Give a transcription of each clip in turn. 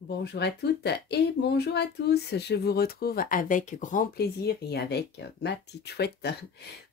Bonjour à toutes et bonjour à tous. Je vous retrouve avec grand plaisir et avec ma petite chouette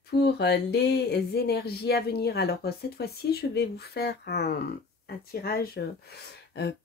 pour les énergies à venir. Alors cette fois-ci, je vais vous faire un tirage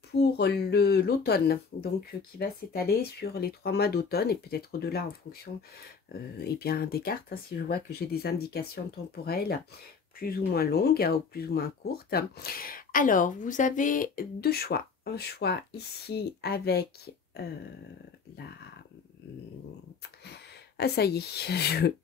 pour l'automne, donc qui va s'étaler sur les 3 mois d'automne et peut-être au-delà en fonction eh bien, des cartes, hein, si je vois que j'ai des indications temporelles plus ou moins longues ou plus ou moins courtes. Alors, vous avez deux choix. Un choix ici avec la... Ah, ça y est,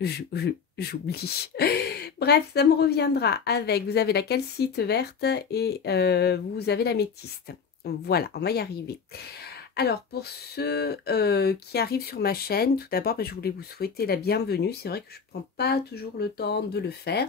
j'oublie. Bref, ça me reviendra avec, vous avez la calcite verte et vous avez la métiste. Voilà, on va y arriver. Alors, pour ceux qui arrivent sur ma chaîne, tout d'abord, je voulais vous souhaiter la bienvenue. C'est vrai que je ne prends pas toujours le temps de le faire.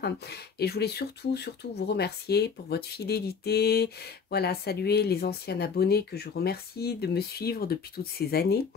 Et je voulais surtout vous remercier pour votre fidélité. Voilà, saluer les anciens abonnés que je remercie de me suivre depuis toutes ces années.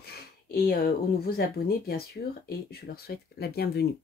Et aux nouveaux abonnés, bien sûr, et je leur souhaite la bienvenue.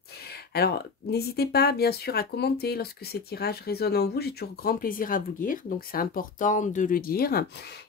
Alors, n'hésitez pas, bien sûr, à commenter lorsque ces tirages résonnent en vous. J'ai toujours grand plaisir à vous lire, donc c'est important de le dire.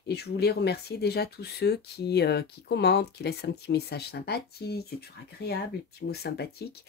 Et je voulais remercier déjà tous ceux qui commentent, qui laissent un petit message sympathique. C'est toujours agréable, les petits mots sympathiques.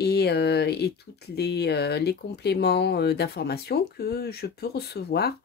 Et toutes les compléments d'informations que je peux recevoir.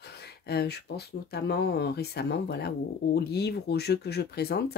Je pense notamment récemment voilà, aux livres, aux jeux que je présente,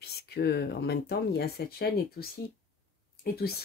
puisque en même temps, Mia cette chaîne est aussi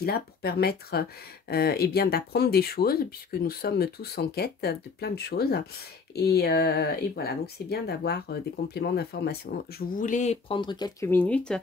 là pour permettre eh bien d'apprendre des choses, puisque nous sommes tous en quête de plein de choses. Et voilà, donc c'est bien d'avoir des compléments d'information. Je voulais prendre quelques minutes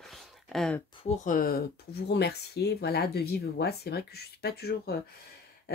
pour vous remercier, voilà, de vive voix. C'est vrai que je ne suis pas toujours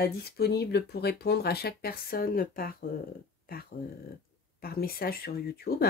disponible pour répondre à chaque personne par, euh, par message sur YouTube.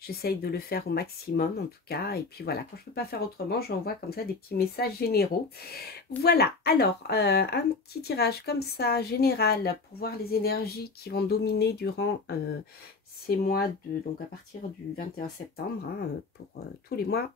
J'essaye de le faire au maximum en tout cas. Et puis voilà, quand je ne peux pas faire autrement, j'envoie comme ça des petits messages généraux. Voilà, alors un petit tirage comme ça, général, pour voir les énergies qui vont dominer durant ces mois, donc à partir du 21 septembre, hein, pour tous les mois,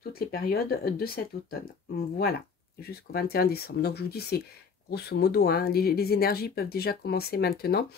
toutes les périodes de cet automne. Voilà, jusqu'au 21 décembre. Donc je vous dis, c'est grosso modo, hein, les énergies peuvent déjà commencer maintenant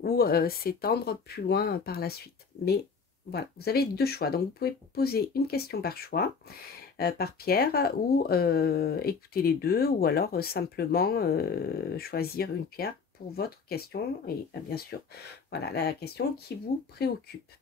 ou s'étendre plus loin par la suite. Mais voilà, vous avez deux choix. Donc vous pouvez poser une question par choix, par pierre, ou écouter les deux, ou alors simplement choisir une pierre pour votre question et bien sûr, voilà, la question qui vous préoccupe.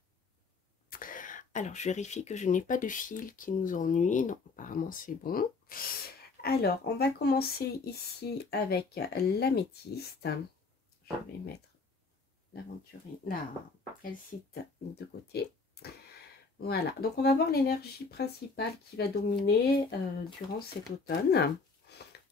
Alors, je vérifie que je n'ai pas de fil qui nous ennuie. Non, apparemment, c'est bon. Alors, on va commencer ici avec l'améthyste. Je vais mettre l'aventurine, la calcite de côté. Voilà, donc on va voir l'énergie principale qui va dominer durant cet automne.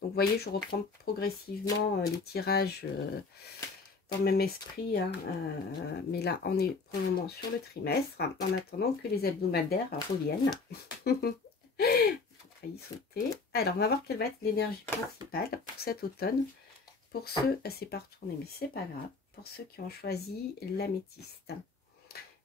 Donc, vous voyez, je reprends progressivement les tirages dans le même esprit, hein, mais là, on est pour le moment sur le trimestre, en attendant que les hebdomadaires reviennent. Failli sauter. Alors, on va voir quelle va être l'énergie principale pour cet automne. Pour ceux, c'est pas retourné, mais c'est pas grave. Pour ceux qui ont choisi l'améthyste.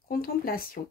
Contemplation.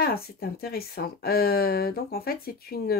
Ah, c'est intéressant. Donc, en fait, c'est une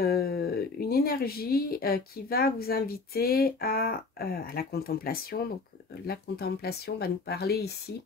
énergie qui va vous inviter à la contemplation. Donc, la contemplation va nous parler ici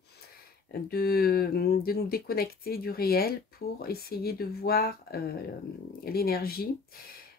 de nous déconnecter du réel pour essayer de voir l'énergie,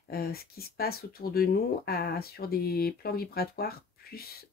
ce qui se passe autour de nous sur des plans vibratoires plus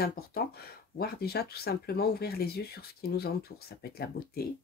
importants, voire déjà tout simplement ouvrir les yeux sur ce qui nous entoure. Ça peut être la beauté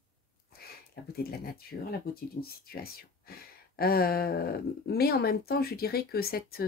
de la nature, la beauté d'une situation. Mais en même temps, je dirais que cet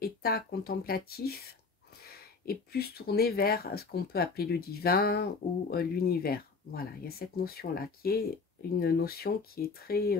état contemplatif est plus tourné vers ce qu'on peut appeler le divin ou l'univers. Voilà, il y a cette notion-là qui est une notion qui est très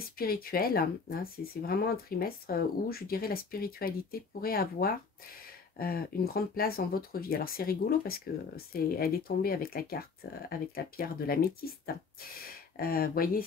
spirituelle. Hein. C'est vraiment un trimestre où je dirais la spiritualité pourrait avoir une grande place dans votre vie. Alors c'est rigolo parce que elle est tombée avec la carte, avec la pierre de l'améthyste. Vous voyez,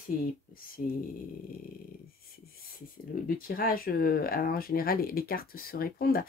le tirage, en général, les cartes se répondent.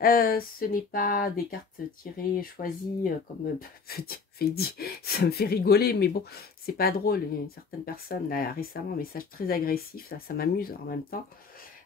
Ce n'est pas des cartes tirées, choisies, comme fait dit, ça me fait rigoler, mais bon, c'est pas drôle. Une certaine personne, là, récemment, un message très agressif, ça m'amuse en même temps.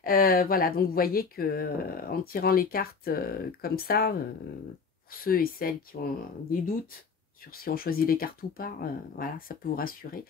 Voilà, donc vous voyez que en tirant les cartes comme ça, ceux et celles qui ont des doutes sur si on choisit les cartes ou pas, voilà, ça peut vous rassurer.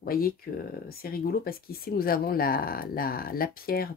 Vous voyez que c'est rigolo parce qu'ici, nous avons la pierre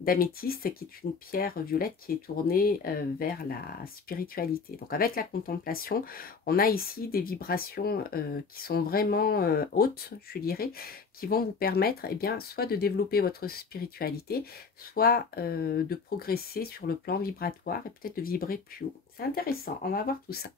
d'améthyste, qui est une pierre violette qui est tournée vers la spiritualité. Donc avec la contemplation, on a ici des vibrations qui sont vraiment hautes, je dirais, qui vont vous permettre soit de développer votre spiritualité, soit de progresser sur le plan vibratoire et peut-être de vibrer plus haut. C'est intéressant, on va voir tout ça.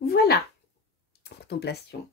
Voilà, contemplation.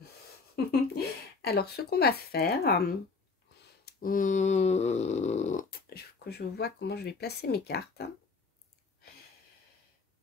Alors, ce qu'on va faire, il faut que je vois comment je vais placer mes cartes.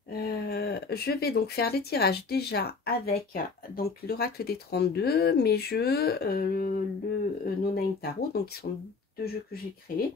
Je vais donc faire les tirages déjà avec donc l'oracle des 32, mes jeux, le No Name Tarot, donc qui sont 2 jeux que j'ai créés,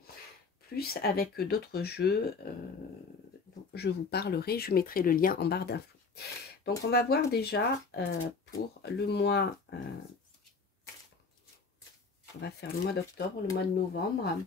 plus avec d'autres jeux dont je vous parlerai, je mettrai le lien en barre d'infos. Donc on va voir déjà pour le mois, on va faire le mois d'octobre, le mois de novembre.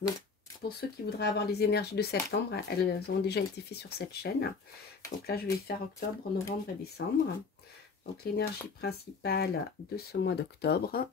Donc pour ceux qui voudraient avoir les énergies de septembre, elles ont déjà été faites sur cette chaîne. Donc là je vais faire octobre, novembre et décembre. Donc l'énergie principale de ce mois d'octobre,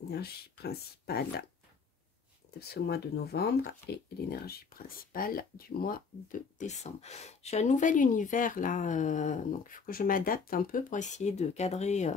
l'énergie principale de ce mois de novembre et l'énergie principale du mois de décembre. J'ai un nouvel univers là, donc il faut que je m'adapte un peu pour essayer de cadrer,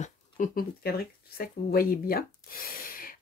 cadrer tout ça, que vous voyez bien.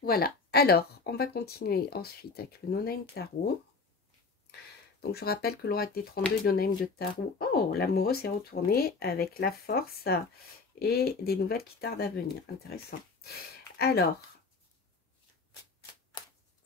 Voilà, alors on va continuer ensuite avec le No Name Tarot. Donc je rappelle que l'oracle des 32 No Name de Tarot, oh, l'amoureux s'est retourné avec la force et des nouvelles qui tardent à venir. Intéressant. Alors,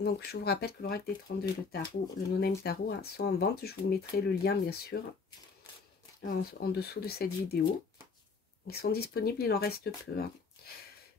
donc, je vous rappelle que l'oracle des 32 et le tarot, le No Name Tarot, sont en vente. Je vous mettrai le lien, bien sûr, en dessous de cette vidéo. Ils sont disponibles, il en reste peu.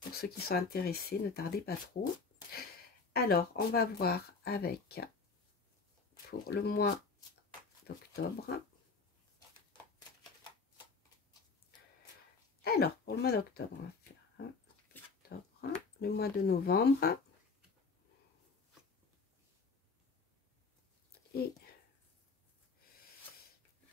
Pour ceux qui sont intéressés, ne tardez pas trop. Alors, on va voir avec, pour le mois d'octobre. Alors, pour le mois d'octobre, on va faire octobre, le mois de novembre. Et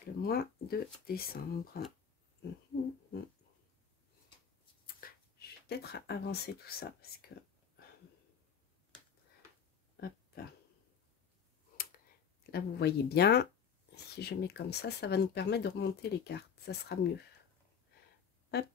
le mois de décembre. Je vais peut-être avancer tout ça parce que hop, là vous voyez bien, si je mets comme ça va nous permettre de remonter les cartes, ça sera mieux. Hop,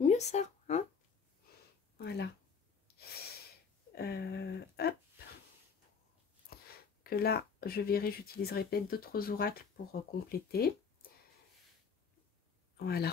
mieux ça, hein, voilà. Hop, que là je verrai, j'utiliserai peut-être d'autres oracles pour compléter. Voilà,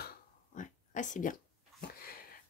ouais, ah, c'est bien.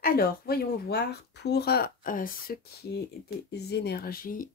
Alors, voyons voir pour ce qui est des énergies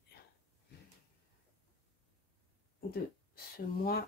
de ce mois.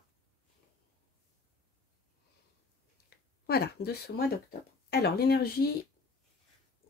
Voilà, de ce mois d'octobre. Alors, l'énergie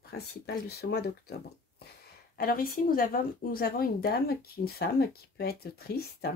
principale de ce mois d'octobre. Alors ici, nous avons une dame, une femme qui peut être triste,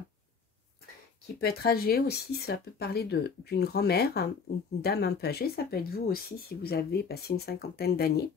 qui peut être âgée aussi. Ça peut parler d'une grand-mère, une dame un peu âgée. Ça peut être vous aussi si vous avez passé une cinquantaine d'années.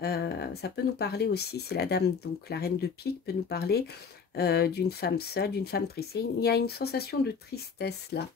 Ça peut nous parler aussi, c'est la dame, donc la reine de pique, peut nous parler d'une femme seule, d'une femme triste. Il y a une sensation de tristesse là.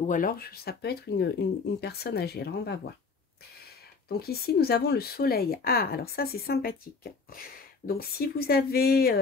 Ou alors ça peut être une personne âgée. Alors on va voir. Donc ici nous avons le soleil. Ah, alors ça c'est sympathique. Donc si vous avez,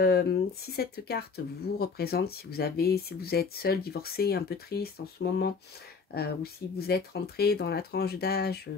si cette carte vous représente, si vous êtes seul, divorcé, un peu triste en ce moment, ou si vous êtes rentré dans la tranche d'âge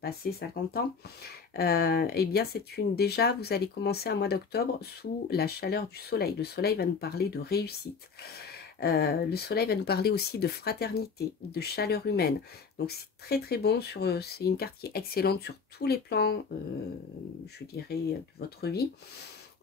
passé 50 ans, eh bien déjà vous allez commencer un mois d'octobre sous la chaleur du soleil. Le soleil va nous parler de réussite. Le soleil va nous parler aussi de fraternité, de chaleur humaine. Donc c'est très très bon, c'est une carte qui est excellente sur tous les plans, je dirais, de votre vie.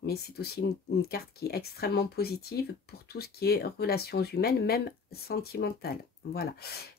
Mais c'est aussi une carte qui est extrêmement positive pour tout ce qui est relations humaines, même sentimentales. Voilà.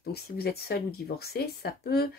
Donc si vous êtes seul ou divorcé, ça peut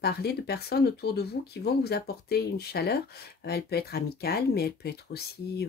parler de personnes autour de vous qui vont vous apporter une chaleur. Elle peut être amicale, mais elle peut être aussi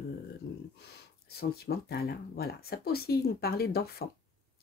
sentimentale. Hein. Voilà. Ça peut aussi nous parler d'enfants,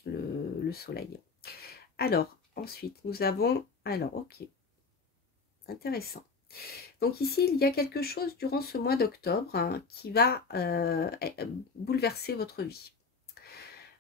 le soleil. Alors, ensuite, nous avons... Alors, ok. Intéressant. Donc ici, il y a quelque chose durant ce mois d'octobre qui va bouleverser votre vie.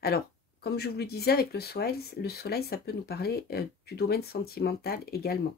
Alors, comme je vous le disais, avec le soleil, ça peut nous parler du domaine sentimental également.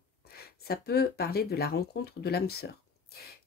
Ça peut parler de la rencontre de l'âme sœur.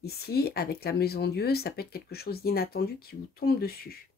Ici, avec la maison Dieu, ça peut être quelque chose d'inattendu qui vous tombe dessus.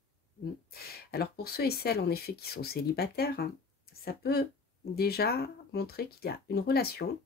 Alors, pour ceux et celles, en effet, qui sont célibataires, hein, ça peut déjà montrer qu'il y a une relation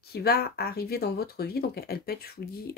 qui va arriver dans votre vie. Donc, elle peut être, je vous dis,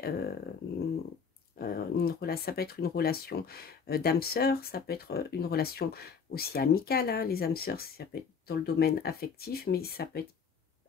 ça peut être une relation d'âme sœur, ça peut être une relation aussi amicale, hein. Les âmes sœurs, ça peut être dans le domaine affectif, mais ça peut être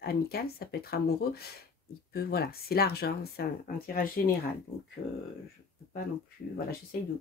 amical, ça peut être amoureux. Il peut, voilà, c'est large, hein, c'est un tirage général, donc je ne peux pas non plus, voilà, j'essaye de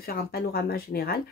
faire un panorama général.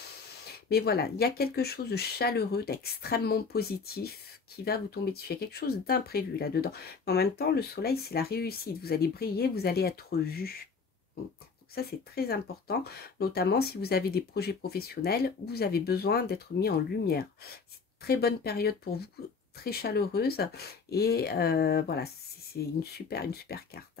Mais voilà, il y a quelque chose de chaleureux, d'extrêmement positif qui va vous tomber dessus. Il y a quelque chose d'imprévu là-dedans. En même temps, le soleil, c'est la réussite. Vous allez briller, vous allez être vu. Donc ça, c'est très important, notamment si vous avez des projets professionnels où vous avez besoin d'être mis en lumière. C'est une très bonne période pour vous, très chaleureuse. Et voilà, c'est une super carte.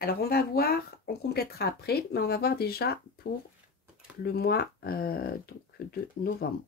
Alors, on va voir, on complétera après, mais on va voir déjà pour le mois donc de novembre.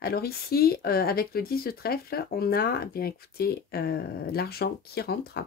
Alors ici, avec le 10 de trèfle, on a, bien écoutez, l'argent qui rentre.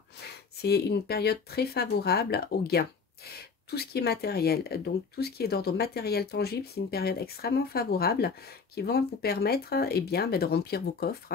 C'est une période très favorable au gain. Tout ce qui est matériel, donc tout ce qui est d'ordre matériel tangible, c'est une période extrêmement favorable qui va vous permettre de remplir vos coffres,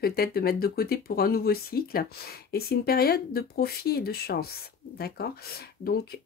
peut-être de mettre de côté pour un nouveau cycle. Et c'est une période de profit et de chance, d'accord? Donc,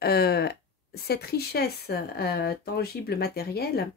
cette richesse tangible matérielle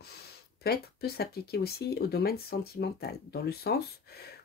peut s'appliquer aussi au domaine sentimental, dans le sens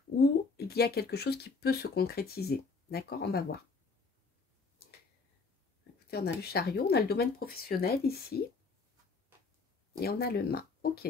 où il y a quelque chose qui peut se concrétiser, d'accord? On va voir. On a le chariot, on a le domaine professionnel ici. Et on a le mât. Ok.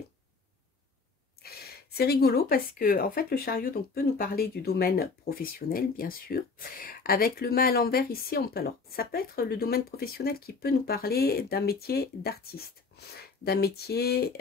C'est rigolo parce que, en fait, le chariot donc, peut nous parler du domaine professionnel, bien sûr. Avec le mât à l'envers ici, on peut, alors, ça peut être le domaine professionnel qui peut nous parler d'un métier d'artiste. D'un métier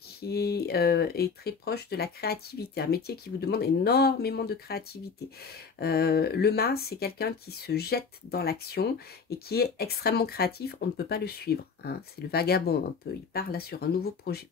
qui est très proche de la créativité, un métier qui vous demande énormément de créativité. Le mât, c'est quelqu'un qui se jette dans l'action et qui est extrêmement créatif, on ne peut pas le suivre, hein. C'est le vagabond un peu, il part là sur un nouveau projet.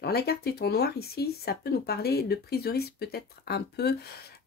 Alors la carte étant noire ici, ça peut nous parler de prise de risque peut-être un peu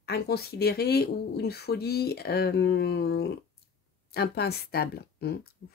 inconsidérée ou une folie un peu instable,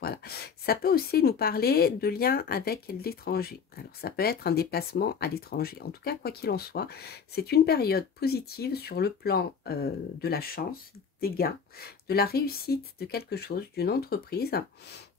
voilà. Ça peut aussi nous parler de liens avec l'étranger. Alors ça peut être un déplacement à l'étranger. En tout cas, quoi qu'il en soit, c'est une période positive sur le plan de la chance, des gains, de la réussite de quelque chose, d'une entreprise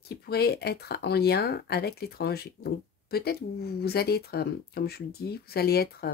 qui pourrait être en lien avec l'étranger. Donc peut-être vous allez être, comme je le dis, vous allez être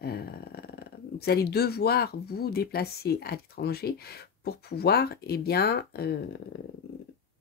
vous allez devoir vous déplacer à l'étranger pour pouvoir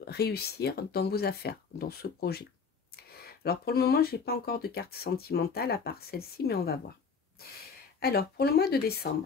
réussir dans vos affaires, dans ce projet. Alors pour le moment, je n'ai pas encore de carte sentimentale à part celle-ci, mais on va voir. Alors pour le mois de décembre,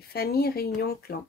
famille, réunion, clan.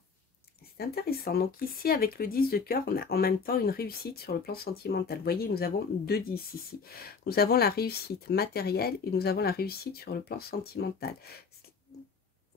C'est intéressant. Donc ici, avec le 10 de cœur, on a en même temps une réussite sur le plan sentimental. Vous voyez, nous avons 2 10 ici. Nous avons la réussite matérielle et nous avons la réussite sur le plan sentimental.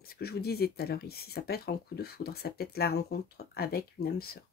Ce que je vous disais tout à l'heure ici, ça peut être un coup de foudre, ça peut être la rencontre avec une âme sœur.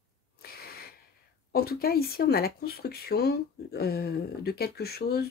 En tout cas, ici, on a la construction de quelque chose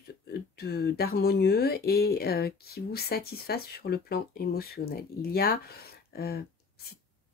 d'harmonieux et qui vous satisfasse sur le plan émotionnel. Il y a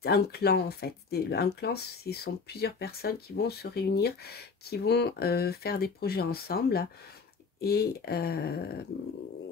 un clan en fait. Un clan, ce sont plusieurs personnes qui vont se réunir, qui vont faire des projets ensemble. Et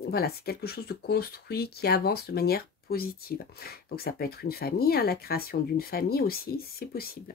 voilà, c'est quelque chose de construit qui avance de manière positive. Donc ça peut être une famille, hein, la création d'une famille aussi, c'est possible.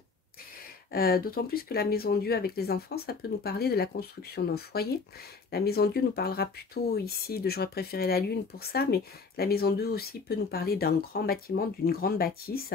D'autant plus que la maison Dieu avec les enfants, ça peut nous parler de la construction d'un foyer. La maison Dieu nous parlera plutôt ici de j'aurais préféré la lune pour ça, mais la maison Dieu aussi peut nous parler d'un grand bâtiment, d'une grande bâtisse,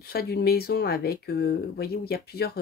soit d'une maison avec, vous voyez, où il y a plusieurs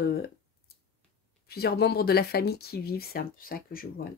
membres de la famille qui vivent, c'est un peu ça que je vois.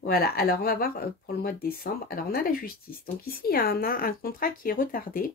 Voilà, alors on va voir pour le mois de décembre. Alors on a la justice. Donc ici, il y a un contrat qui est retardé.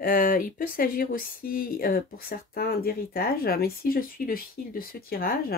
Il peut s'agir aussi pour certains d'héritage, mais si je suis le fil de ce tirage,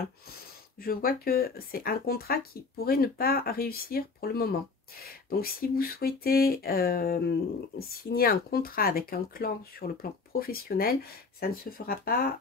je vois que c'est un contrat qui pourrait ne pas réussir pour le moment. Donc si vous souhaitez signer un contrat avec un clan sur le plan professionnel, ça ne se fera pas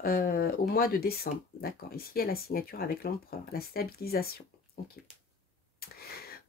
au mois de décembre. D'accord, ici il y a la signature avec l'empereur, la stabilisation. Ok.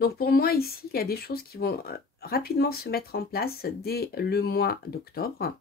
Donc pour moi ici, il y a des choses qui vont rapidement se mettre en place dès le mois d'octobre.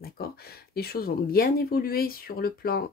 D'accord? Les choses vont bien évoluer sur le plan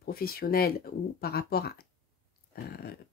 professionnel ou par rapport à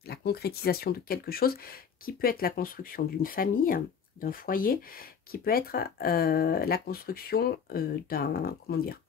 la concrétisation de quelque chose qui peut être la construction d'une famille, d'un foyer, qui peut être la construction d'un, comment dire,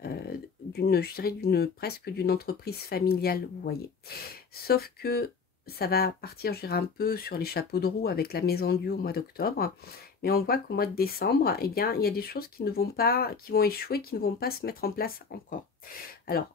je dirais presque d'une entreprise familiale, vous voyez. Sauf que ça va partir, je dirais, un peu sur les chapeaux de roue avec la maison Dieu au mois d'octobre. Mais on voit qu'au mois de décembre, eh bien, il y a des choses qui ne vont pas, qui vont échouer, qui ne vont pas se mettre en place encore. Alors,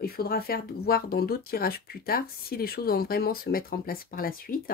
il faudra voir dans d'autres tirages plus tard si les choses vont vraiment se mettre en place par la suite.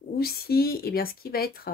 Ou si, eh bien, ce qui va être,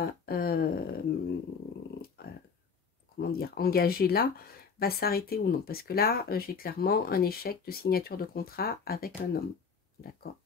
comment dire, engagé là, va s'arrêter ou non. Parce que là, j'ai clairement un échec de signature de contrat avec un homme. D'accord?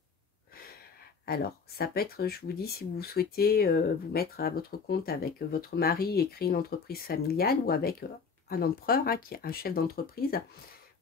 Alors, ça peut être, je vous dis, si vous souhaitez vous mettre à votre compte avec votre mari et créer une entreprise familiale ou avec un empereur, hein, qui est un chef d'entreprise.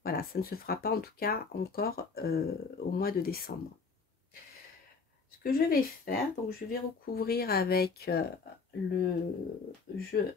Voilà, ça ne se fera pas en tout cas encore au mois de décembre. Ce que je vais faire, donc je vais recouvrir avec le jeu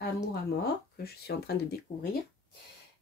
Amour à mort que je suis en train de découvrir.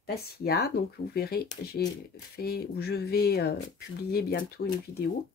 Passia, donc vous verrez, j'ai fait, ou je vais publier bientôt une vidéo.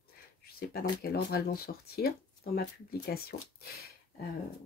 Je ne sais pas dans quel ordre elles vont sortir dans ma publication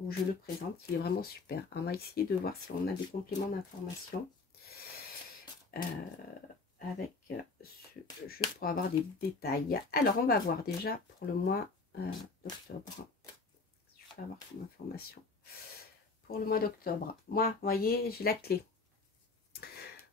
où je le présente. Il est vraiment super. On va essayer de voir si on a des compléments d'information avec ce jeu pour avoir des détails. Alors, on va voir déjà pour le mois d'octobre. Je peux avoir comme information. Pour le mois d'octobre, moi, vous voyez, j'ai la clé.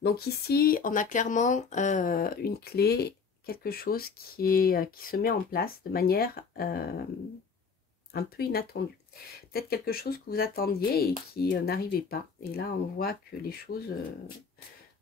Donc ici, on a clairement une clé, quelque chose qui se met en place de manière un peu inattendue. Peut-être quelque chose que vous attendiez et qui n'arrivait pas. Et là, on voit que les choses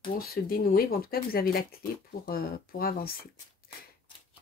vont se dénouer. En tout cas, vous avez la clé pour avancer.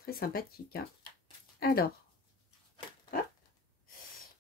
Très sympathique. Hein. Alors,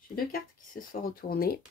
j'ai deux cartes qui se sont retournées.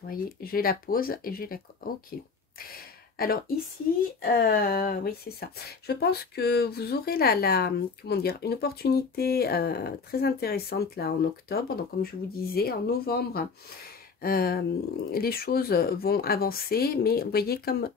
Vous voyez, j'ai la pause et j'ai la... Ok. Alors ici, oui c'est ça. Je pense que vous aurez comment dire, une opportunité très intéressante là en octobre. Donc comme je vous disais, en novembre, les choses vont avancer. Mais vous voyez comme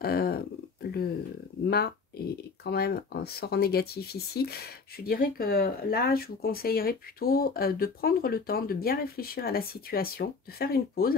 le mât est quand même un sort négatif ici. Je dirais que là, je vous conseillerais plutôt de prendre le temps de bien réfléchir à la situation, de faire une pause,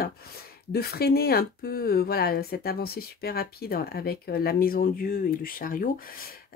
de freiner un peu voilà, cette avancée super rapide avec la maison Dieu et le chariot,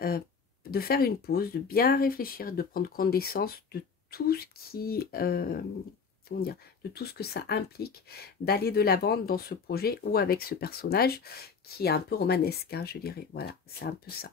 de faire une pause, de bien réfléchir, de prendre connaissance de tout ce qui, comment dire, de tout ce que ça implique d'aller de l'avant dans ce projet ou avec ce personnage qui est un peu romanesque, hein, je dirais. Voilà, c'est un peu ça.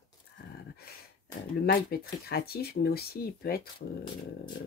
Le mât, il peut être très créatif, mais aussi il peut être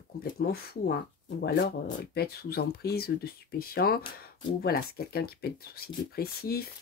complètement fou, hein. Ou alors il peut être sous emprise de stupéfiants, ou voilà, c'est quelqu'un qui peut être aussi dépressif.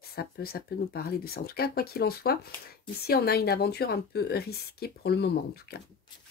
Ça peut nous parler de ça. En tout cas, quoi qu'il en soit, ici on a une aventure un peu risquée pour le moment en tout cas.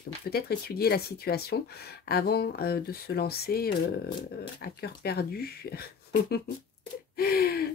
Donc peut-être étudier la situation avant de se lancer à cœur perdu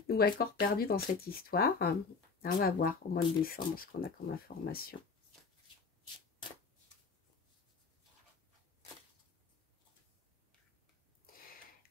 ou à corps perdu dans cette histoire. On va voir au mois de décembre ce qu'on a comme information.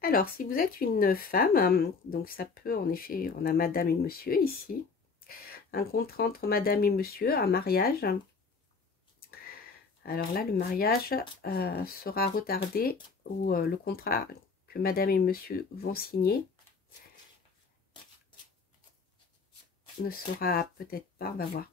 Alors, si vous êtes une femme, donc ça peut en effet, on a madame et monsieur ici. Un contrat entre madame et monsieur, un mariage. Alors là, le mariage sera retardé ou le contrat que madame et monsieur vont signer ne sera peut-être pas, on va voir.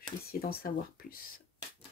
Je vais essayer d'en savoir plus.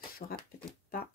Ne sera peut-être pas.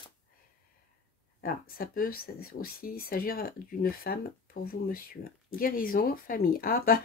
Alors, ça peut aussi s'agir d'une femme pour vous, monsieur. Guérison, famille. Ah bah,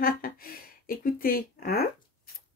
écoutez, hein.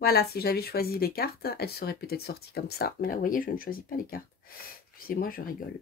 Voilà, si j'avais choisi les cartes, elles seraient peut-être sorties comme ça. Mais là, vous voyez, je ne choisis pas les cartes. Excusez-moi, je rigole.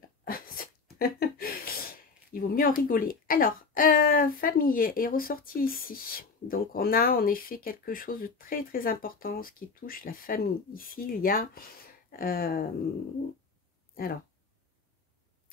Il vaut mieux en rigoler. Alors, famille est ressorti ici. Donc, on a en effet quelque chose de très, très important, ce qui touche la famille. Ici, il y a... alors,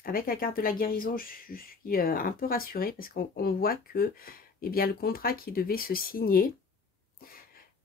avec la carte de la guérison, je suis un peu rassurée parce qu'on voit que eh bien, le contrat qui devait se signer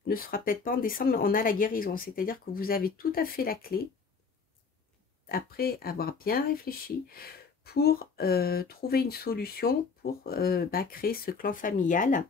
ne sera peut-être pas en décembre, mais on a la guérison. C'est-à-dire que vous avez tout à fait la clé après avoir bien réfléchi pour trouver une solution pour créer ce clan familial.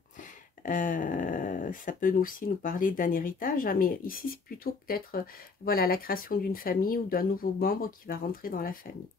Ça peut aussi nous parler d'un héritage, hein, mais ici c'est plutôt peut-être voilà, la création d'une famille ou d'un nouveau membre qui va rentrer dans la famille.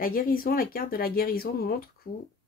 La guérison, la carte de la guérison nous montre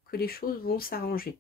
que les choses vont s'arranger.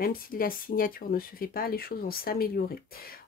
Même si la signature ne se fait pas, les choses vont s'améliorer.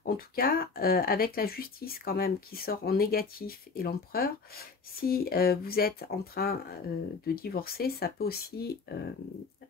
En tout cas, avec la justice quand même qui sort en négatif et l'empereur, si vous êtes en train de divorcer, ça peut aussi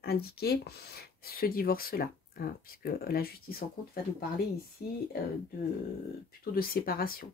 indiquer ce divorce-là. Hein, puisque la justice en compte va nous parler ici plutôt de séparation.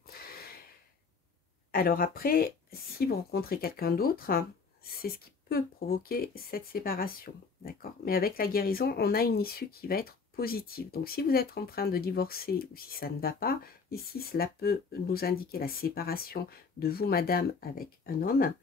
Alors après, si vous rencontrez quelqu'un d'autre, hein, c'est ce qui peut provoquer cette séparation, d'accord? Mais avec la guérison, on a une issue qui va être positive. Donc si vous êtes en train de divorcer ou si ça ne va pas, ici cela peut nous indiquer la séparation de vous, madame, avec un homme.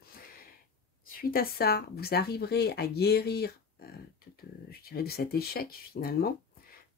Suite à ça, vous arriverez à guérir je dirais de cet échec finalement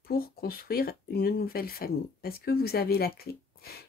pour construire une nouvelle famille parce que vous avez la clé.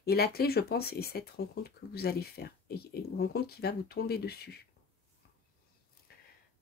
Et la clé, je pense, est cette rencontre que vous allez faire. Et une rencontre qui va vous tomber dessus.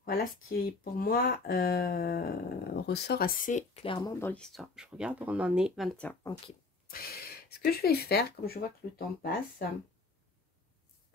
Voilà ce qui, pour moi, ressort assez clairement dans l'histoire. Je regarde où on en est, 21. Ok. Ce que je vais faire, comme je vois que le temps passe,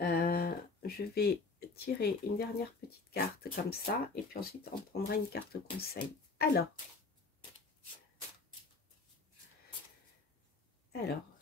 je vais tirer une dernière petite carte comme ça. Et puis ensuite, on prendra une carte conseil. Alors,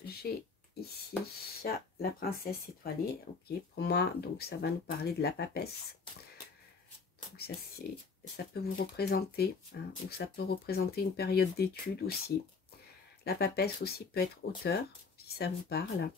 j'ai ici la princesse étoilée. Ok, pour moi, donc ça va nous parler de la papesse. Donc ça peut vous représenter, hein, ou ça peut représenter une période d'études aussi. La papesse aussi peut être auteur, si ça vous parle.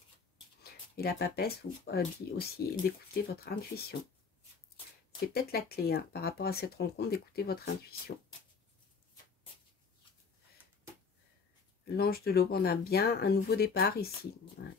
Et la papesse vous dit aussi d'écouter votre intuition. C'est peut-être la clé hein, par rapport à cette rencontre, d'écouter votre intuition. L'ange de l'aube, on a bien un nouveau départ ici. Ouais.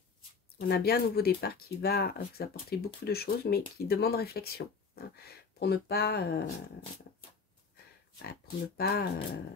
On a bien un nouveau départ qui va vous apporter beaucoup de choses, mais qui demande réflexion. Hein, pour ne pas,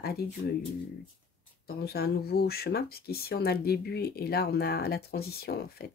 aller dans un nouveau chemin, puisqu'ici on a le début et là on a la transition en fait.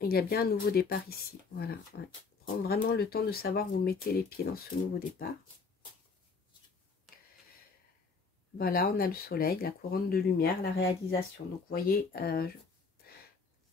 Il y a bien un nouveau départ ici. Voilà. Ouais. Prendre vraiment le temps de savoir où vous mettez les pieds dans ce nouveau départ. Voilà, on a le soleil, la couronne de lumière, la réalisation. Donc, vous voyez,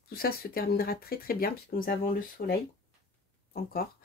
tout ça se terminera très très bien puisque nous avons le soleil, encore,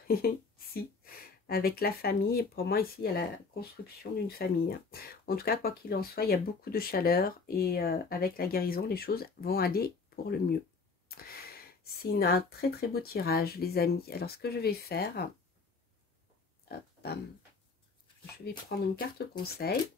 ici, avec la famille. Et pour moi, ici, il y a la construction d'une famille. En tout cas, quoi qu'il en soit, il y a beaucoup de chaleur. Et avec la guérison, les choses vont aller pour le mieux. C'est un très très beau tirage, les amis. Alors, ce que je vais faire, hop, je vais prendre une carte conseil.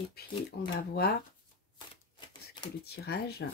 Et puis, on va voir ce que le tirage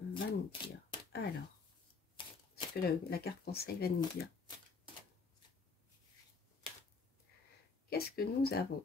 va nous dire. Alors, ce que la carte conseil va nous dire. Qu'est-ce que nous avons?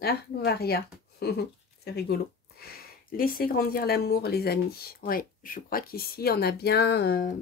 Ah, l'Ovaria. C'est rigolo. Laissez grandir l'amour, les amis. Ouais, je crois qu'ici, on a bien...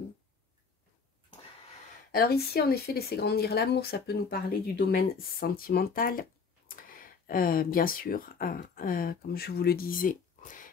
Alors ici, en effet, laisser grandir l'amour, ça peut nous parler du domaine sentimental. Bien sûr, hein, comme je vous le disais.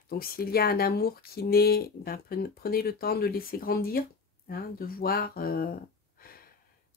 Donc, s'il y a un amour qui naît, ben, prenez le temps de laisser grandir, hein, de voir,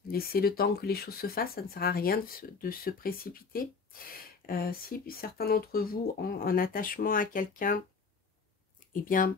laisser le temps que les choses se fassent. Ça ne sert à rien de se précipiter. Si certains d'entre vous ont un attachement à quelqu'un, eh bien,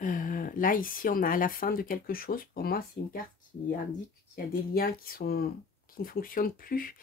là, ici, on a à la fin de quelque chose. Pour moi, c'est une carte qui indique qu'il y a des liens qui ne fonctionnent plus.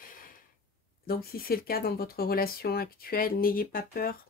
Donc, si c'est le cas dans votre relation actuelle, n'ayez pas peur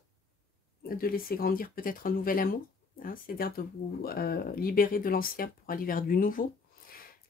de laisser grandir peut-être un nouvel amour. Hein, c'est-à-dire de vous libérer de l'ancien pour aller vers du nouveau.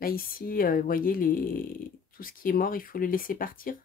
Là, ici, vous voyez, tout ce qui est mort, il faut le laisser partir.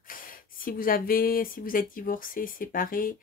Si vous êtes divorcé, séparé,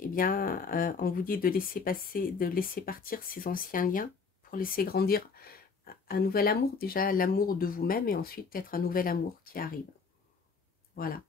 eh bien, on vous dit de laisser partir ces anciens liens pour laisser grandir un nouvel amour. Déjà, l'amour de vous-même et ensuite peut-être un nouvel amour qui arrive. Voilà.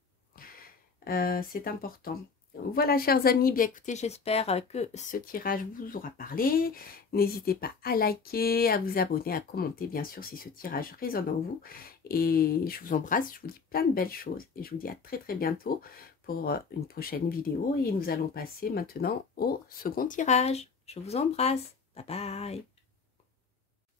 C'est important. Voilà, chers amis, bien écoutez, j'espère que ce tirage vous aura parlé. N'hésitez pas à liker, à vous abonner, à commenter, bien sûr, si ce tirage résonne en vous. Et je vous embrasse, je vous dis plein de belles choses. Et je vous dis à très très bientôt pour une prochaine vidéo. Et nous allons passer maintenant au second tirage. Je vous embrasse. Bye bye.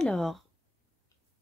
Alors,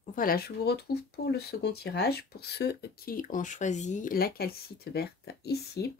voilà, je vous retrouve pour le second tirage, pour ceux qui ont choisi la calcite verte ici.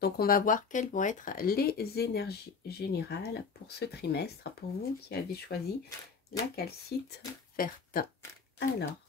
Donc, on va voir quelles vont être les énergies générales pour ce trimestre, pour vous qui avez choisi la calcite verte. Alors,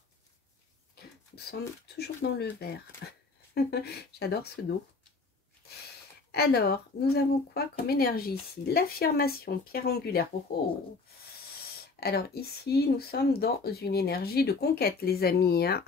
nous sommes toujours dans le vert. J'adore ce dos. Alors, nous avons quoi comme énergie ici? L'affirmation, pierre angulaire. Oh, oh. Alors ici, nous sommes dans une énergie de conquête, les amis. Hein.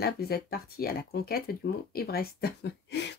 Là, vous êtes partis à la conquête du mont Everest.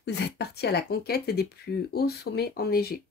Vous êtes partis à la conquête des plus hauts sommets enneigés.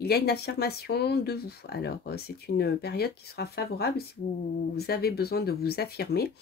Il y a une affirmation de vous. Alors, c'est une période qui sera favorable si vous avez besoin de vous affirmer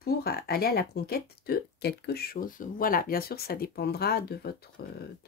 pour aller à la conquête de quelque chose. Voilà, bien sûr, ça dépendra de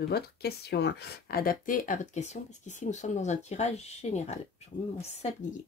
votre question. Hein. Adapté à votre question, parce qu'ici, nous sommes dans un tirage général. Je remets mon sablier.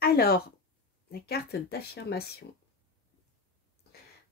Alors, la carte d'affirmation.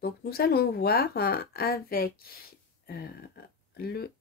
Donc, nous allons voir hein, avec l'oracle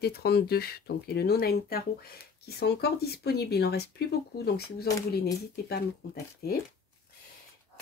des 32 donc, et le No-Name Tarot qui sont encore disponibles. Il n'en reste plus beaucoup, donc si vous en voulez, n'hésitez pas à me contacter.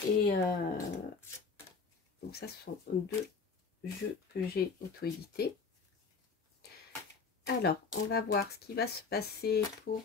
Et donc, ça, ce sont deux jeux que j'ai auto-édités. Alors, on va voir ce qui va se passer pour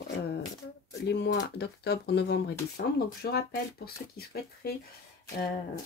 les mois d'octobre, novembre et décembre. Donc, je rappelle pour ceux qui souhaiteraient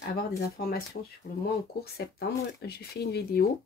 avoir des informations sur le mois en cours septembre, j'ai fait une vidéo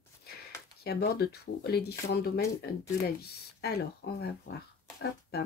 qui aborde tous les différents domaines de la vie. Alors, on va voir. Hop.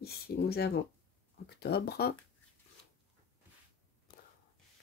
Ici, nous avons octobre.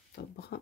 Octobre.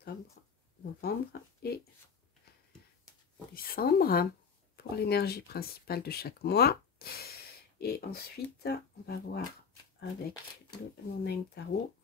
Octobre, novembre et décembre pour l'énergie principale de chaque mois. Et ensuite, on va voir avec le No-Name Tarot.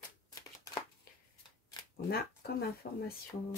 On a comme information.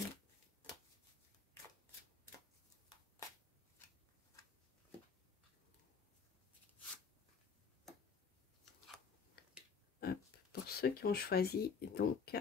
Hop, pour ceux qui ont choisi donc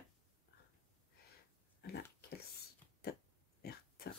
la calcite verte.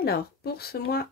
Alors, pour ce mois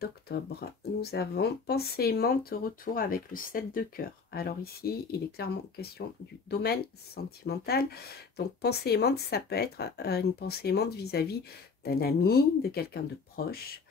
d'octobre, nous avons pensée aimante retour avec le 7 de cœur. Alors ici, il est clairement question du domaine sentimental. Donc, pensée aimante, ça peut être une pensée aimante vis-à-vis d'un ami, de quelqu'un de proche.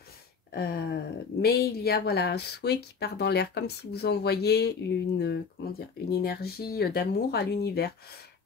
Mais il y a voilà un souhait qui part dans l'air, comme si vous envoyiez une, comment dire, une énergie d'amour à l'univers.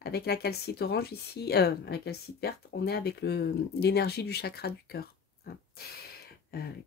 Avec la calcite orange ici, la calcite verte, on est avec l'énergie du chakra du cœur. Hein.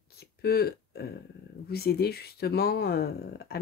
Qui peut vous aider justement pas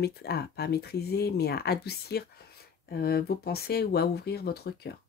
à maîtriser, mais à adoucir vos pensées ou à ouvrir votre cœur.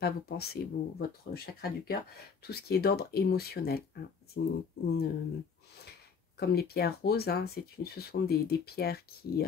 Pas vos pensées, votre chakra du cœur, tout ce qui est d'ordre émotionnel. Hein. Comme les pierres roses, hein, ce sont des pierres qui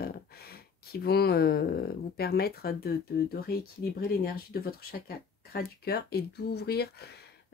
vont vous permettre de rééquilibrer l'énergie de votre chakra du cœur et d'ouvrir,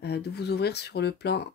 de vous ouvrir sur le plan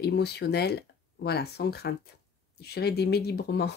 émotionnel. Voilà, sans crainte. Je dirais d'aimer librement.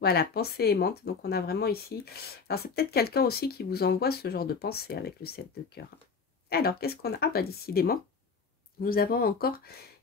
Voilà, pensée aimante. Donc, on a vraiment ici... Alors, c'est peut-être quelqu'un aussi qui vous envoie ce genre de pensée avec le 7 de cœur. Alors, qu'est-ce qu'on a? Ah, bah, décidément, nous avons encore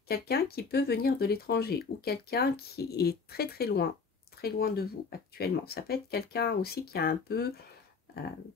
quelqu'un qui peut venir de l'étranger ou quelqu'un qui est très, très loin de vous actuellement. Ça peut être quelqu'un aussi qui a un peu,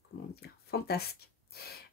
comment dire, fantasque.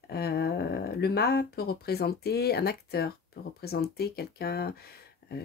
Le mât peut représenter un acteur, peut représenter quelqu'un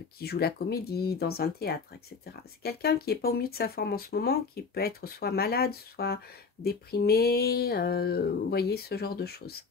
qui joue la comédie dans un théâtre, etc. C'est quelqu'un qui n'est pas au mieux de sa forme en ce moment, qui peut être soit malade, soit déprimé, vous voyez, ce genre de choses.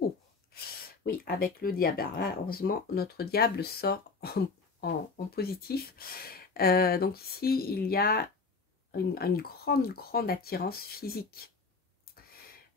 Oh. Oui, avec le diable. Alors là, heureusement, notre diable sort en positif. Donc ici, il y a une grande attirance physique.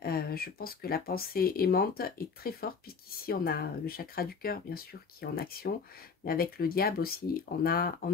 Je pense que la pensée aimante est très forte, puisqu'ici on a le chakra du cœur bien sûr qui est en action, mais avec le diable aussi on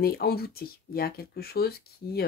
est envoûté. Il y a quelque chose qui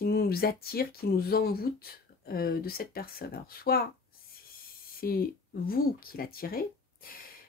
nous attire, qui nous envoûte de cette personne. Alors soit c'est vous qui l'attirez,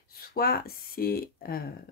soit c'est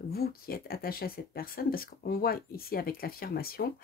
vous qui êtes attaché à cette personne, parce qu'on voit ici avec l'affirmation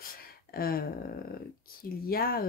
qu'il y a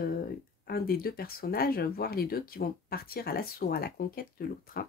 un des deux personnages, voire les deux, qui vont partir à l'assaut, à la conquête de l'autre, hein,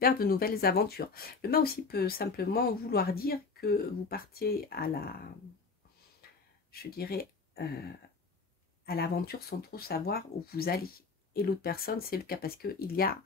vers de nouvelles aventures. Le mât aussi peut simplement vouloir dire que vous partiez à la, je dirais, à l'aventure sans trop savoir où vous allez. Et l'autre personne, c'est le cas parce qu'il y a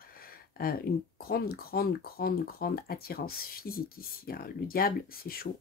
une grande attirance physique ici, hein. Le diable, c'est chaud.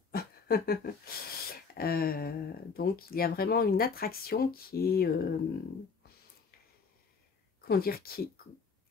Donc, il y a vraiment une attraction qui est, comment dire,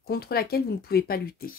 contre laquelle vous ne pouvez pas lutter.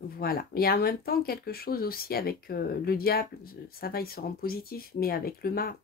Voilà. Il y a en même temps quelque chose aussi avec le diable, ça va, il se rend positif, mais avec le mât,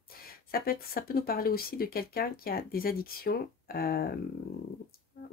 ça peut nous parler aussi de quelqu'un qui a des addictions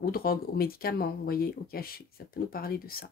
aux drogues, aux médicaments, vous voyez, au cachet. Ça peut nous parler de ça.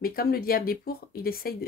Mais comme le diable est pour, il essaye,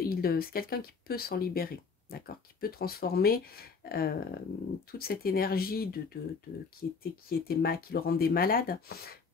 c'est quelqu'un qui peut s'en libérer, d'accord, qui peut transformer toute cette énergie qui le rendait malade,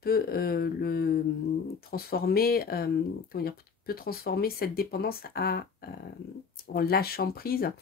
peut le transformer, comment dire, peut transformer cette dépendance en lâchant prise.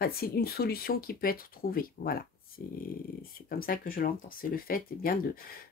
Enfin, c'est une solution qui peut être trouvée. Voilà, c'est comme ça que je l'entends. C'est le fait, eh bien,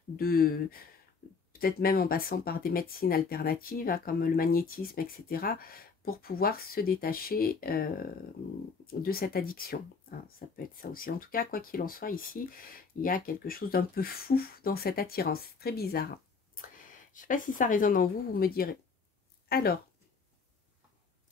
de peut-être même en passant par des médecines alternatives, hein, comme le magnétisme, etc., pour pouvoir se détacher de cette addiction. Hein, ça peut être ça aussi. En tout cas, quoi qu'il en soit, ici, il y a quelque chose d'un peu fou dans cette attirance. C'est très bizarre. Hein. Je ne sais pas si ça résonne en vous, vous me direz. Alors,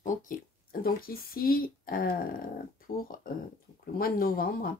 ok. Donc ici, pour donc le mois de novembre,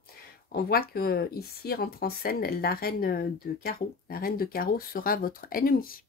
on voit que ici rentre en scène la reine de carreau. La reine de carreau sera votre ennemie.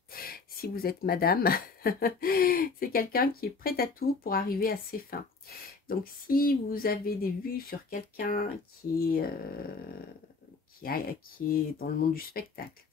Si vous êtes madame, c'est quelqu'un qui est prêt à tout pour arriver à ses fins. Donc si vous avez des vues sur quelqu'un qui est dans le monde du spectacle,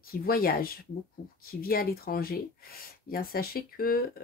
qui voyage beaucoup, qui vit à l'étranger, eh bien sachez que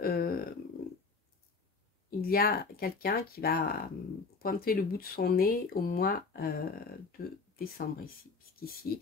il y a quelqu'un qui va pointer le bout de son nez au mois de décembre ici. Puisqu'ici,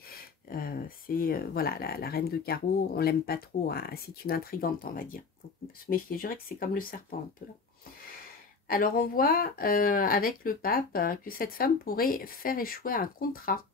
c'est voilà, la reine de carreau, on l'aime pas trop, hein, c'est une intrigante, on va dire. Donc, se méfier, je dirais que c'est comme le serpent un peu. Alors, on voit avec le pape que cette femme pourrait faire échouer un contrat.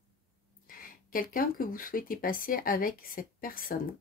Quelqu'un que vous souhaitez passer avec cette personne.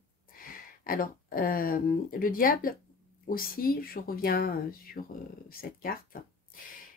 Alors, le diable aussi, je reviens sur cette carte,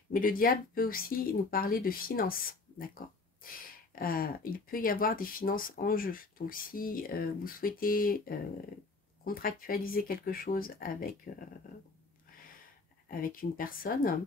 mais le diable peut aussi nous parler de finances, d'accord. Il peut y avoir des finances en jeu, donc si vous souhaitez contractualiser quelque chose avec une personne,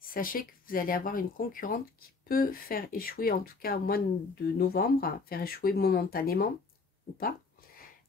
sachez que vous allez avoir une concurrente qui peut faire échouer, en tout cas au mois de novembre, faire échouer momentanément ou pas,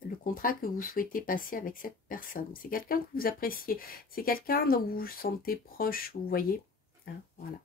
le contrat que vous souhaitez passer avec cette personne. C'est quelqu'un que vous appréciez. C'est quelqu'un dont vous vous sentez proche, vous voyez. Hein, voilà.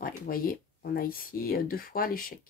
Ouais, vous voyez, on a ici 2 fois l'échec.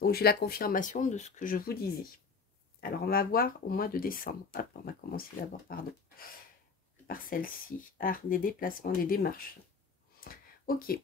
Donc, j'ai la confirmation de ce que je vous disais. Alors, on va voir au mois de décembre. Hop, on va commencer d'abord, pardon, par celle-ci. Ah, des déplacements, des démarches. Ok.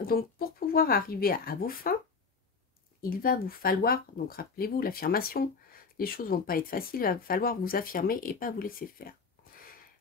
Donc, pour pouvoir arriver à vos fins, il va vous falloir, donc rappelez-vous l'affirmation, les choses ne vont pas être faciles, il va falloir vous affirmer et pas vous laisser faire.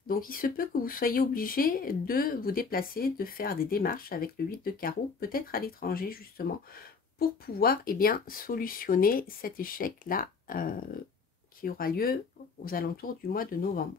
Donc il se peut que vous soyez obligé de vous déplacer, de faire des démarches avec le 8 de carreau, peut-être à l'étranger justement, pour pouvoir solutionner cet échec-là qui aura lieu aux alentours du mois de novembre.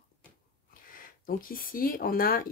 Donc ici, on a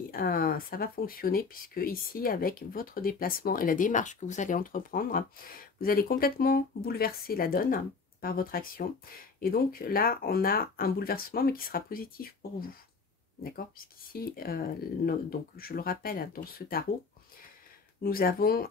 ça va fonctionner puisque ici, avec votre déplacement et la démarche que vous allez entreprendre, vous allez complètement bouleverser la donne par votre action. Et donc là, on a un bouleversement, mais qui sera positif pour vous. D'accord? Puisqu'ici, donc je le rappelle, dans ce tarot, nous avons,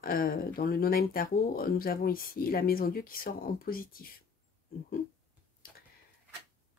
dans le Noname Tarot, nous avons ici la Maison Dieu qui sort en positif.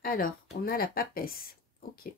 Alors, on a la papesse. Ok.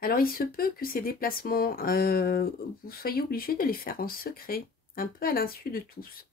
Alors, il se peut que ces déplacements, vous soyez obligé de les faire en secret, un peu à l'insu de tous.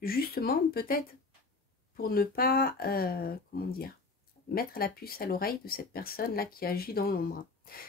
Justement, peut-être pour ne pas, comment dire, mettre la puce à l'oreille de cette personne-là qui agit dans l'ombre.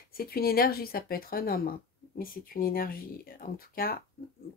C'est une énergie, ça peut être un homme, hein, mais c'est une énergie, en tout cas,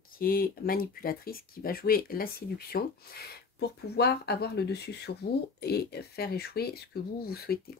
qui est manipulatrice, qui va jouer la séduction pour pouvoir avoir le dessus sur vous et faire échouer ce que vous souhaitez.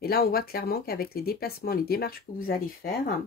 Et là, on voit clairement qu'avec les déplacements, les démarches que vous allez faire,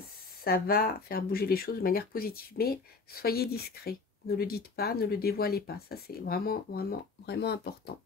ça va faire bouger les choses de manière positive. Mais soyez discret, Ne le dites pas, ne le dévoilez pas. Ça, c'est vraiment, vraiment, vraiment important.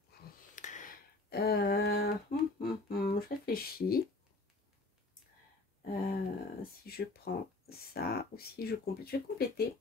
Je réfléchis. Si je prends ça ou si je complète. Je vais compléter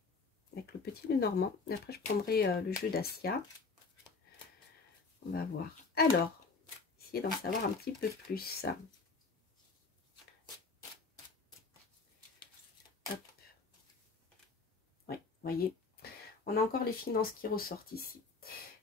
avec le petit Lenormand. Et après, je prendrai le jeu d'Asia. On va voir. Alors, essayer d'en savoir un petit peu plus. Hop. Oui, voyez. On a encore les finances qui ressortent ici.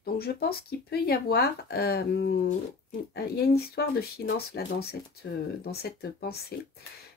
Donc, je pense qu'il peut y avoir... il y a une histoire de finances là dans cette pensée.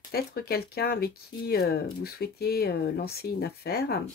Peut-être quelqu'un avec qui vous souhaitez lancer une affaire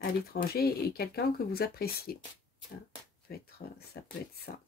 à l'étranger et quelqu'un que vous appréciez. Ça peut être ça.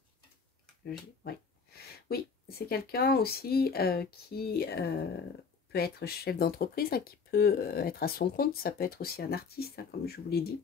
Ouais. Oui, c'est quelqu'un aussi qui peut être chef d'entreprise, hein, qui peut être à son compte. Ça peut être aussi un artiste, hein, comme je vous l'ai dit.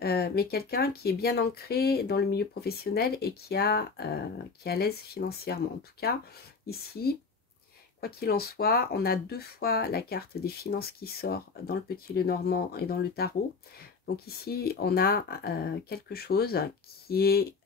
Mais quelqu'un qui est bien ancré dans le milieu professionnel et qui est à l'aise financièrement. En tout cas, ici, quoi qu'il en soit, on a 2 fois la carte des finances qui sort dans le petit Lenormand et dans le tarot. Donc ici, on a quelque chose qui est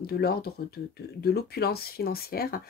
de l'ordre de l'opulence financière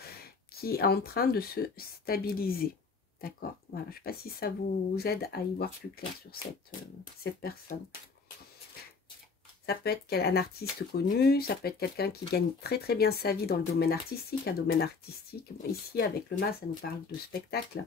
qui est en train de se stabiliser. D'accord. Voilà. Je ne sais pas si ça vous aide à y voir plus clair sur cette personne. Ça peut être un artiste connu, ça peut être quelqu'un qui gagne très très bien sa vie dans le domaine artistique. Un domaine artistique, bon, ici avec le mât, ça nous parle de spectacle,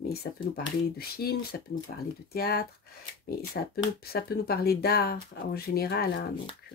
mais ça peut nous parler de film, ça peut nous parler de théâtre, mais ça peut nous parler d'art en général. Hein, donc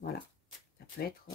voilà, ça peut être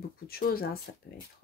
beaucoup de choses. Hein, ça peut être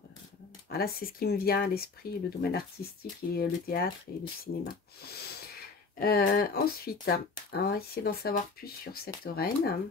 voilà, c'est ce qui me vient à l'esprit, le domaine artistique et le théâtre et le cinéma. Ensuite, on va essayer d'en savoir plus sur cette reine.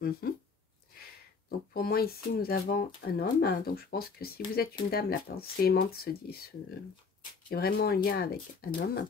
Donc pour moi ici nous avons un homme. Donc je pense que si vous êtes une dame, la pensée aimante est vraiment en lien avec un homme.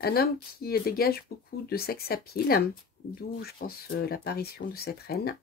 Un homme qui dégage beaucoup de sex appeal, d'où je pense l'apparition de cette reine.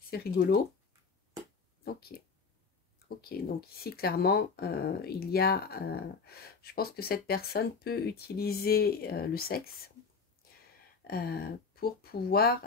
C'est rigolo. Ok. Ok, donc ici clairement il y a, je pense que cette personne peut utiliser le sexe pour pouvoir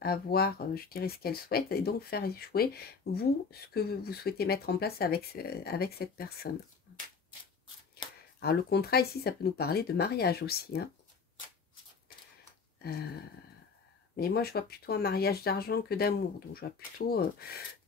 avoir, je dirais, ce qu'elle souhaite et donc faire échouer ce que vous souhaitez mettre en place avec cette personne. Alors le contrat ici, ça peut nous parler de mariage aussi. Hein. Mais moi, je vois plutôt un mariage d'argent que d'amour. Donc, je vois plutôt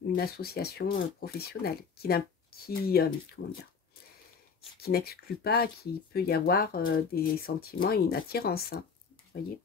une association professionnelle comment dire, qui n'exclut pas qu'il peut y avoir des sentiments et une attirance. Hein, vous voyez.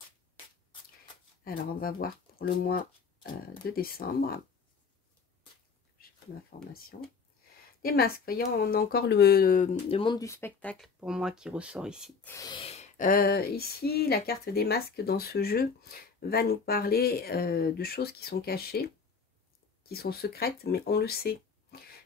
Alors, on va voir pour le mois de décembre. J'ai pris ma formation. Les masques, vous voyez, on a encore le monde du spectacle pour moi qui ressort ici. Ici, la carte des masques dans ce jeu va nous parler de choses qui sont cachées, qui sont secrètes, mais on le sait.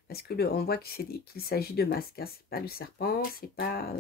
Parce que on voit qu'il s'agit de masques. Hein. C'est pas le serpent, c'est pas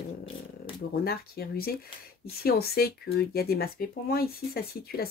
le renard qui est rusé. Ici, on sait qu'il y a des masques. Mais pour moi, ici, ça situe la...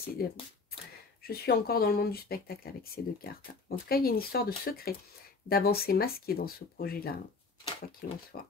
Je suis encore dans le monde du spectacle avec ces 2 cartes. En tout cas, il y a une histoire de secret, d'avancée masquée dans ce projet-là, hein, quoi qu'il en soit.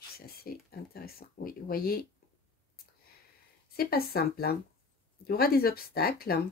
C'est assez intéressant. Oui, vous voyez, c'est pas simple. Hein. Il y aura des obstacles.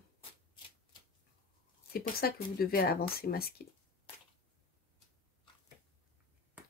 C'est pour ça que vous devez avancer masqué.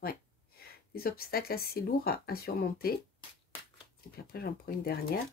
Ouais. Des obstacles assez lourds à surmonter. Et puis après, j'en prends une dernière.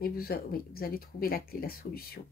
Mais vous allez trouver la clé, la solution.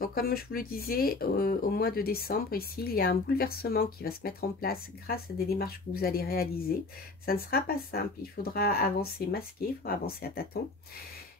Donc, comme je vous le disais, au mois de décembre, ici, il y a un bouleversement qui va se mettre en place grâce à des démarches que vous allez réaliser. Ça ne sera pas simple. Il faudra avancer masqué, il faudra avancer à tâtons.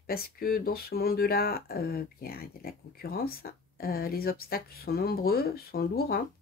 Parce que dans ce monde-là, il y a de la concurrence. Les obstacles sont nombreux, sont lourds. Hein.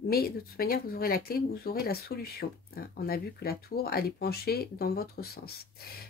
Mais de toute manière, vous aurez la clé, vous aurez la solution. Hein. On a vu que la tour allait pencher dans votre sens.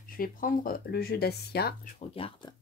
Je vais prendre le jeu d'Asia. Je regarde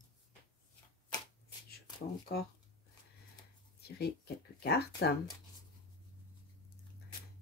si je peux encore tirer quelques cartes.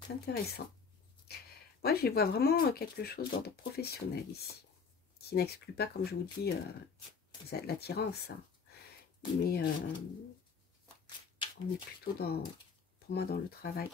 C'est intéressant. Moi, j'y vois vraiment quelque chose d'ordre professionnel ici. Qui n'exclut pas, comme je vous dis, vous avez de l'attirance, hein. Mais on est plutôt dans, pour moi, dans le travail.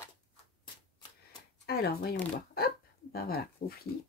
Alors, voyons voir. Hop, ben voilà, conflit.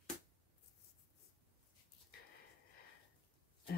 Je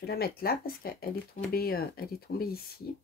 vais la mettre là parce qu'elle est tombée ici.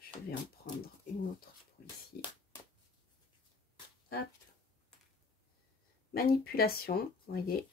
Je vais en prendre une autre pour ici. Hop. Manipulation, vous voyez.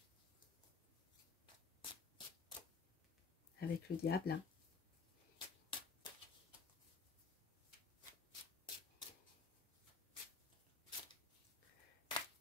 Avec le diable.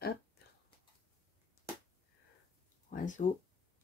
Hop. Oiseau.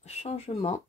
Changement.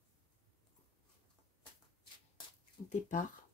Départ.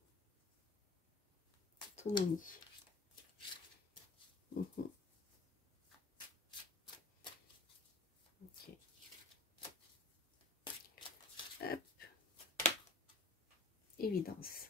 Autonomie. Ok. Hop. Évidence.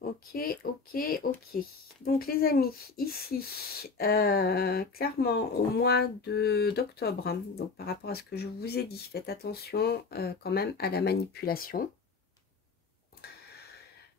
Ok, ok, ok. Donc les amis, ici, clairement au mois d'octobre, hein, donc par rapport à ce que je vous ai dit, faites attention quand même à la manipulation.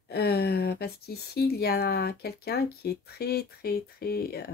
Parce qu'ici, il y a quelqu'un qui est très, très, très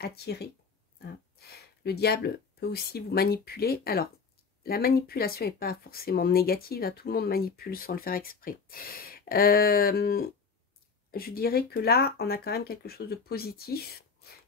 attiré, hein. Le diable peut aussi vous manipuler. Alors, la manipulation n'est pas forcément négative, hein, tout le monde manipule sans le faire exprès. Je dirais que là, on a quand même quelque chose de positif.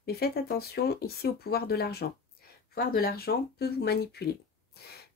Mais faites attention ici au pouvoir de l'argent. Le pouvoir de l'argent peut vous manipuler.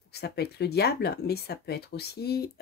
Donc, ça peut être le diable, mais ça peut être aussi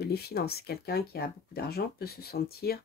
les finances. Quelqu'un qui a beaucoup d'argent peut se sentir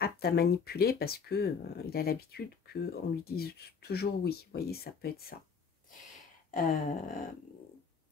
apte à manipuler parce que il a l'habitude qu'on lui dise toujours oui. Vous voyez, ça peut être ça.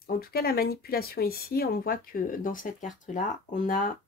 En tout cas, la manipulation ici, on voit que dans cette carte-là, on a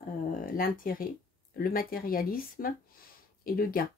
l'intérêt, le matérialisme et le gain.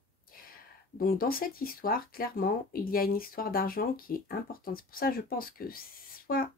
Donc, dans cette histoire, clairement, il y a une histoire d'argent qui est importante. C'est pour ça que je pense que soit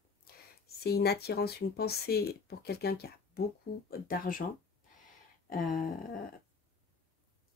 c'est une attirance, une pensée pour quelqu'un qui a beaucoup d'argent,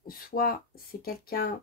soit c'est quelqu'un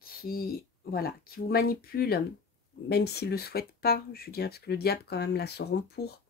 qui, voilà, qui vous manipule, même s'il ne le souhaite pas, je dirais, parce que le diable quand même la sauront pour.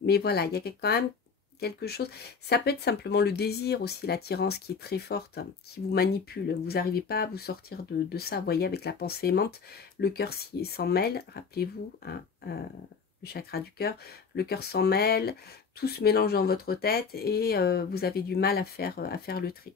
Mais voilà, il y a quand même quelque chose. Ça peut être simplement le désir aussi, l'attirance qui est très forte, qui vous manipule. Vous n'arrivez pas à vous sortir de ça. Vous voyez, avec la pensée aimante, le cœur s'en mêle. Rappelez-vous, hein, le chakra du cœur. Le cœur s'en mêle, tout se mélange dans votre tête et vous avez du mal à faire le tri.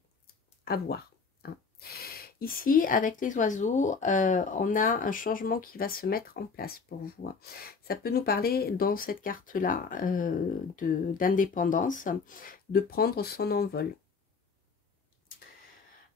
À voir. Hein. Ici, avec les oiseaux, on a un changement qui va se mettre en place pour vous. Hein. Ça peut nous parler dans cette carte-là d'indépendance, de prendre son envol.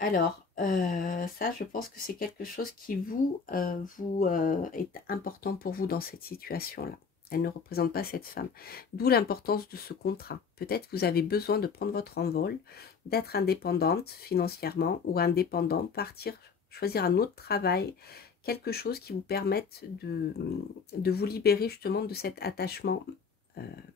Alors, ça, je pense que c'est quelque chose qui est important pour vous dans cette situation-là. Elle ne représente pas cette femme. D'où l'importance de ce contrat. Peut-être vous avez besoin de prendre votre envol, d'être indépendante financièrement ou indépendant, partir, choisir un autre travail, quelque chose qui vous permette de vous libérer justement de cet attachement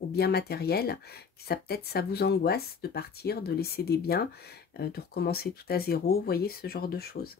au bien matériel. Peut-être ça vous angoisse de partir, de laisser des biens, de recommencer tout à zéro, vous voyez, ce genre de choses.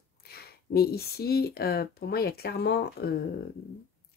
Mais ici, pour moi, il y a clairement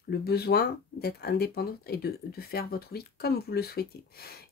le besoin d'être indépendante et de faire votre vie comme vous le souhaitez.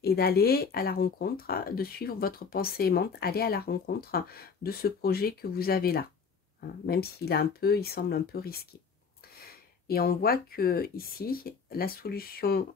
Et d'aller à la rencontre, de suivre votre pensée aimante, aller à la rencontre de ce projet que vous avez là. Hein, même s'il il semble un peu risqué. Et on voit que ici, la solution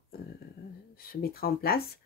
se mettra en place.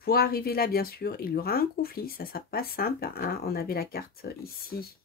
Pour arriver là, bien sûr, il y aura un conflit. Ça ne sera pas simple. Hein. On avait la carte ici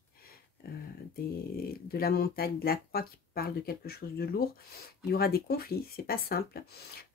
de la montagne, de la croix qui parle de quelque chose de lourd. Il y aura des conflits, c'est pas simple.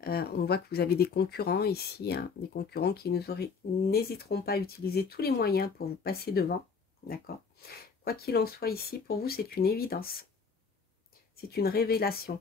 On voit que vous avez des concurrents ici, hein, des concurrents qui n'hésiteront pas à utiliser tous les moyens pour vous passer devant. D'accord. Quoi qu'il en soit ici, pour vous, c'est une évidence. C'est une révélation.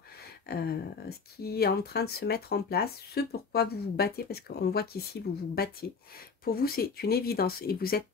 Ce qui est en train de se mettre en place, ce pourquoi vous vous battez, parce qu'on voit qu'ici, vous vous battez. Pour vous, c'est une évidence et vous êtes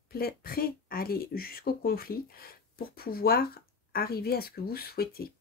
prêt à aller jusqu'au conflit pour pouvoir arriver à ce que vous souhaitez.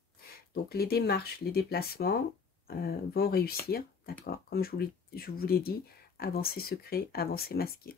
Donc, les démarches, les déplacements vont réussir, d'accord. Comme je vous l'ai dit, avancée secret, avancée masquée.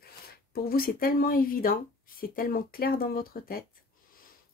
Pour vous, c'est tellement évident, c'est tellement clair dans votre tête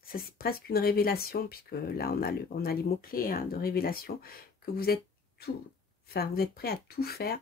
ça c'est presque une révélation, puisque là on a les mots-clés hein, de révélation, que vous êtes vous êtes prêt à tout faire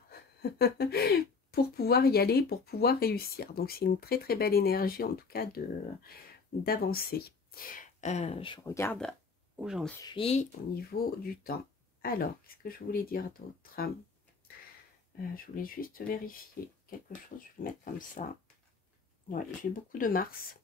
pour pouvoir y aller, pour pouvoir réussir. Donc c'est une très très belle énergie en tout cas d'avancer. Je regarde où j'en suis au niveau du temps. Alors, qu'est-ce que je voulais dire d'autre? Je voulais juste vérifier quelque chose. Je vais le mettre comme ça. Ouais, j'ai beaucoup de Mars.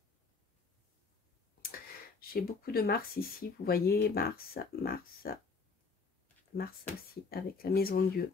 J'ai beaucoup de Mars ici. Vous voyez, Mars aussi avec la maison de Dieu.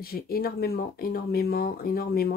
J'ai énormément.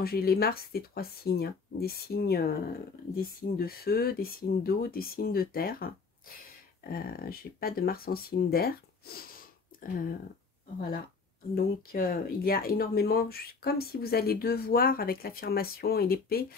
J'ai les Mars des 3 signes. Des signes de feu, des signes d'eau, des signes de terre. J'ai pas de Mars en signe d'air. Voilà. Donc, il y a énormément, comme si vous allez devoir, avec l'affirmation et l'épée,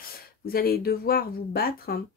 vous allez devoir vous battre hein,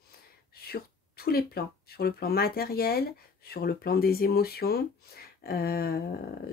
sur tous les plans. Sur le plan matériel, sur le plan des émotions,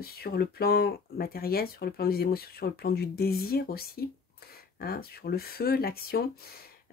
sur le plan matériel, sur le plan des émotions, sur le plan du désir aussi, hein, sur le feu, l'action.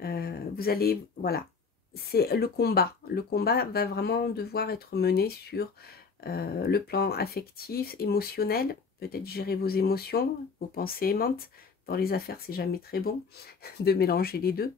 Vous allez, voilà, c'est le combat. Le combat va vraiment devoir être mené sur le plan affectif, émotionnel, peut-être gérer vos émotions, vos pensées aimantes. Dans les affaires, c'est jamais très bon de mélanger les deux.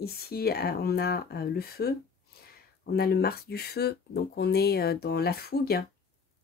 Ici, on a le feu, on a le Mars du feu, donc on est dans la fougue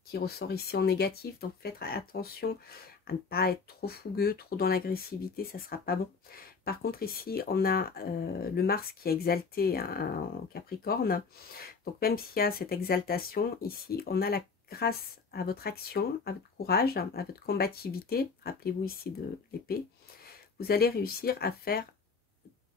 qui ressort ici en négatif. Donc faites attention à ne pas être trop fougueux, trop dans l'agressivité, ça sera pas bon. Par contre ici on a le Mars qui est exalté hein, en Capricorne. Donc même s'il y a cette exaltation, ici on a la grâce à votre action, à votre courage, à votre combativité. Rappelez-vous ici de l'épée. Vous allez réussir à faire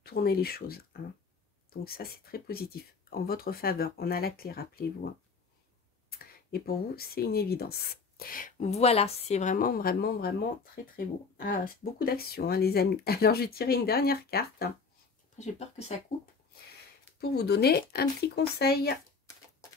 tourner les choses. Hein. Donc ça c'est très positif. En votre faveur, on a la clé, rappelez-vous. Hein. Et pour vous, c'est une évidence. Voilà, c'est vraiment très très beau. Ah, c'est beaucoup d'action, hein, les amis. Alors, je vais tirer une dernière carte. Après, j'ai peur que ça coupe. Pour vous donner un petit conseil.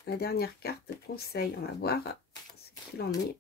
La dernière carte, conseil. On va voir ce qu'il en est.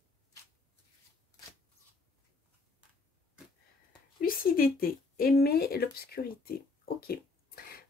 Lucidité. Aimer l'obscurité. Ok.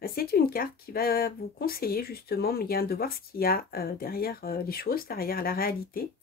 C'est une carte qui va vous conseiller justement bien de voir ce qu'il y a derrière les choses, derrière la réalité,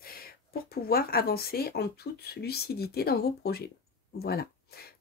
pour pouvoir avancer en toute lucidité dans vos projets. Voilà.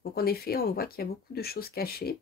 Donc en effet, on voit qu'il y a beaucoup de choses cachées,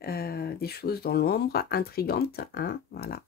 des choses dans l'ombre, intrigantes. Hein, voilà.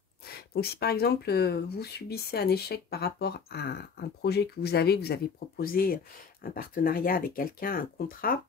Donc si par exemple vous subissez un échec par rapport à un projet que vous avez proposé un partenariat avec quelqu'un, un contrat,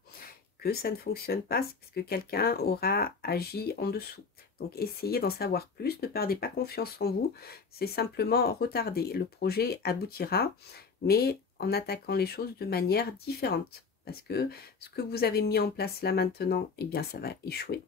que ça ne fonctionne pas, c'est parce que quelqu'un aura agi en dessous. Donc essayez d'en savoir plus, ne perdez pas confiance en vous, c'est simplement retarder. Le projet aboutira, mais en attaquant les choses de manière différente. Parce que ce que vous avez mis en place là maintenant, eh bien ça va échouer.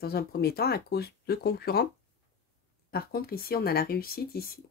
Dans un premier temps, à cause de concurrents. Par contre, ici, on a la réussite, ici.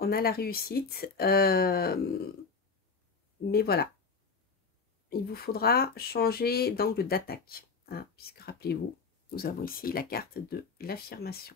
On a la réussite, mais voilà. Il vous faudra changer d'angle d'attaque, hein, puisque rappelez-vous, nous avons ici la carte de l'affirmation.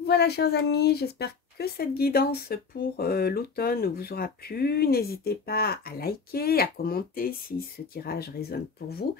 Voilà, chers amis, j'espère que cette guidance pour l'automne vous aura plu. N'hésitez pas à liker, à commenter si ce tirage résonne pour vous.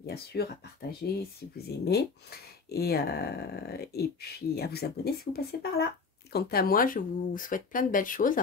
Bien sûr, à partager si vous aimez. Et puis, à vous abonner si vous passez par là. Quant à moi, je vous souhaite plein de belles choses.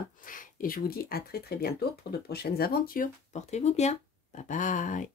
Et je vous dis à très très bientôt pour de prochaines aventures. Portez-vous bien. Bye bye.